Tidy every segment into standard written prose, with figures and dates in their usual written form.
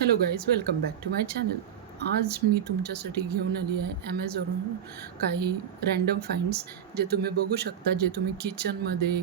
Hello guys, welcome back to my channel. आज मी तुमच्यासाठी घेऊन आली आहे ॲमेझॉनवरून काही रँडम फाइंड्स जे तुम्ही बघू शकता, जे तुम्ही किचनमध्ये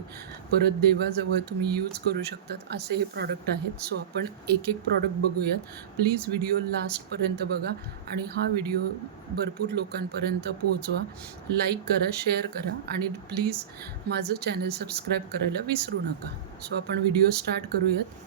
परत देवाजवळ तुम्ही यूज करू शकतात असे हे प्रॉडक्ट आहेत. सो आपण एक एक प्रॉडक्ट बघूयात. प्लीज व्हिडिओ लास्टपर्यंत बघा आणि हा व्हिडिओ भरपूर लोकांपर्यंत पोहोचवा. लाईक करा, शेअर करा आणि प्लीज माझं चॅनल सबस्क्राईब करायला विसरू नका. सो आपण व्हिडिओ स्टार्ट करूयात.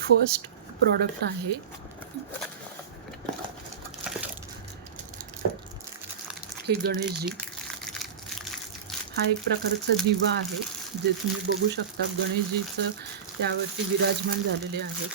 फर्स्ट प्रॉडक्ट आहे हे गणेशजी. हा एक प्रकारचा दिवा आहे जे तुम्ही बघू शकता. गणेशजीचं त्यावरती विराजमान झालेले आहेत.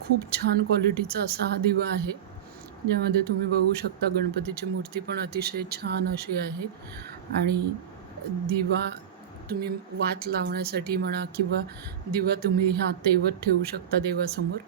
खूप छान क्वालिटीचा असा हा दिवा आहे, ज्यामध्ये तुम्ही बघू शकता गणपतीची मूर्ती पण अतिशय छान अशी आहे. आणि दिवा तुम्ही वात लावण्यासाठी म्हणा किंवा दिवा तुम्ही हा तेवत ठेवू शकता देवासमोर.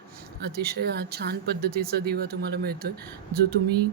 अतिशय हा छान पद्धतीचा दिवा तुम्हाला मिळतो आहे, जो तुम्ही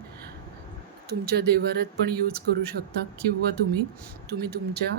तुमच्या देवाऱ्यात पण यूज करू शकता किंवा तुम्ही तुमच्या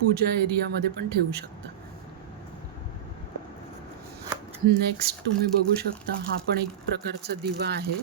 पूजा एरियामध्ये पण ठेवू शकता. नेक्स्ट तुम्ही बघू शकता, हा पण एक प्रकारचा दिवा आहे.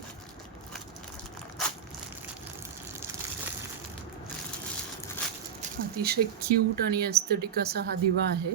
अतिशय क्यूट आणि एस्थेटिक असा हा दिवा आहे.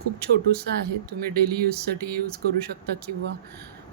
खूप छोटूसा आहे, तुम्ही डेली यूजसाठी यूज करू शकता किंवा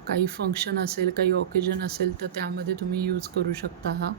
काही फंक्शन असेल, काही ऑकेजन असेल तर त्यामध्ये तुम्ही यूज करू शकता.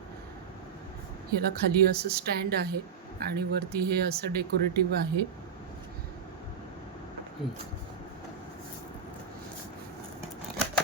ह्याला खाली असं स्टँड आहे आणि वरती हे असं डेकोरेटिव्ह आहे.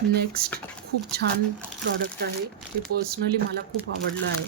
नेक्स्ट खूप छान प्रॉडक्ट आहे, हे पर्सनली मला खूप आवडलं आहे.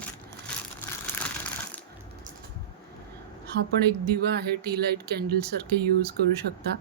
हा पण एक दिवा आहे, टी लाईट कॅन्डलसारखे यूज करू शकता.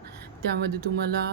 त्यामध्ये तुम्हाला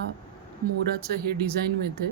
मोराचं हे डिझाईन मिळते.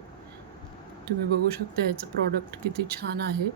तुम्ही बघू शकता याचं प्रॉडक्ट किती छान आहे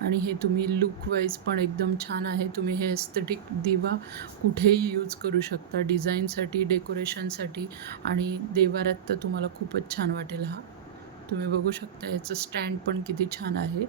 आणि हे तुम्ही लुकवाईज पण एकदम छान आहे. तुम्ही हे एस्थेटिक दिवा कुठेही यूज करू शकता, डिझाईनसाठी, डेकोरेशनसाठी आणि देवाऱ्यात तर तुम्हाला खूपच छान वाटेल. हा तुम्ही बघू शकता याचं स्टँड पण किती छान आहे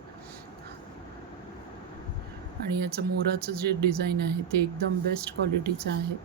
आणि याचं मोराचं जे डिझाईन आहे ते एकदम बेस्ट क्वालिटीचं आहे.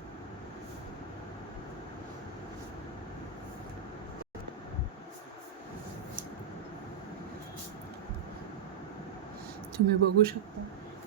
तुम्ही बघू शकता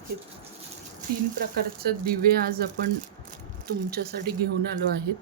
हे 3 प्रकारचं दिवे आज आपण तुमच्यासाठी घेऊन आलो आहेत.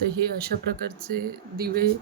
तर हे अशा प्रकारचे दिवे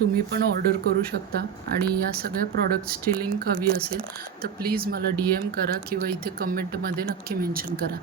तुम्ही पण ऑर्डर करू शकता आणि या सगळ्या प्रॉडक्ट्सची लिंक हवी असेल तर प्लीज मला DM करा किंवा इथे कमेंटमध्ये नक्की मेन्शन करा.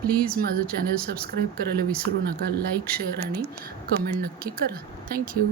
प्लीज माझं चॅनल सबस्क्राईब करायला विसरू नका. लाईक, शेअर आणि कमेंट नक्की करा. थँक्यू.